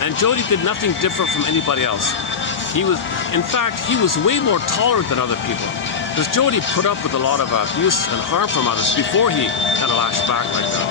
And Jody did nothing different from anybody else. In fact, he was way more tolerant than other people. Because Jody put up with a lot of abuse and harm from others before he kind of lashed back like that.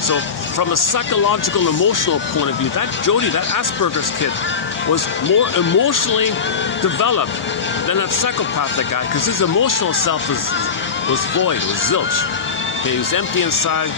So from a psychological, emotional point of view, that Jody, that Asperger's kid, was more emotionally developed than that psychopathic guy, because his emotional self was void, was zilch. Okay, he was empty inside.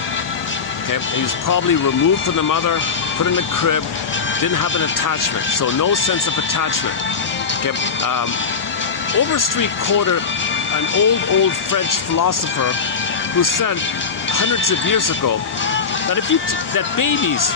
Okay, he was probably removed from the mother, put in a crib, didn't have an attachment, so no sense of attachment. Okay, Overstreet quoted an old French philosopher who said hundreds of years ago that babies,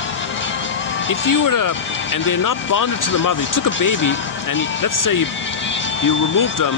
if you were to, and they're not bonded to the mother, you took a baby and let's say you removed him,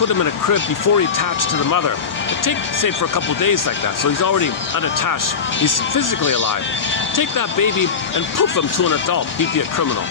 put him in a crib before he attached to the mother. It takes, say, for a couple days like that, so he's already unattached, he's physically alive. Take that baby and poof him to an adult, he'd be a criminal.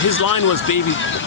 His line was,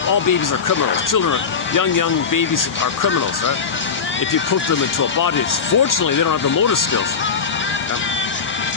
all babies are criminals. Children, young babies are criminals, right? If you put them into a body, fortunately they don't have the motor skills. Okay?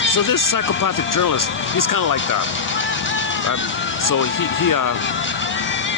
So this psychopathic journalist, he's kind of like that, right? So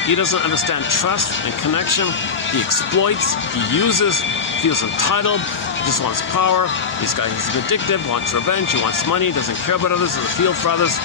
he doesn't understand trust and connection. He exploits, he uses, feels entitled, just wants power. He's addictive, wants revenge, he wants money, doesn't care about others, doesn't feel for others.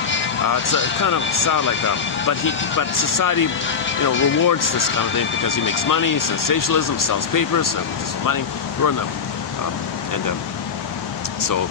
It's kind of sad like that. But society, rewards this kind of thing because he makes money, sensationalism, sells papers, and just money. We're in them. So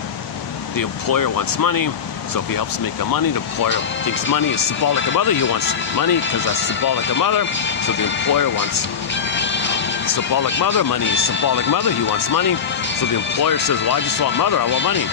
the employer wants money. So if he helps make the money, the employer thinks money is symbolic of mother. He wants money because that's symbolic of mother. So the employer wants symbolic mother. Money is symbolic mother. He wants money. So the employer says, well, I just want mother. I want money.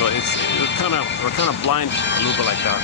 So we're kind of blind a little bit like that.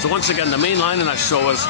So once again, the main line in that show is,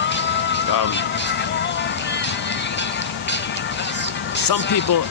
some people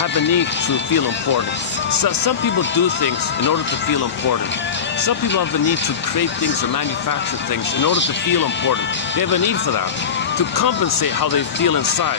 have a need to feel important. So some people do things in order to feel important. Some people have a need to create things or manufacture things in order to feel important. They have a need for that, to compensate how they feel inside.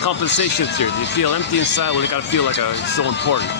Compensation theory. Do you feel empty inside? Well, you got to feel like it's so important.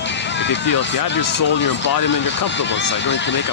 If you have your soul and your embodiment, you're comfortable inside. You don't need to make up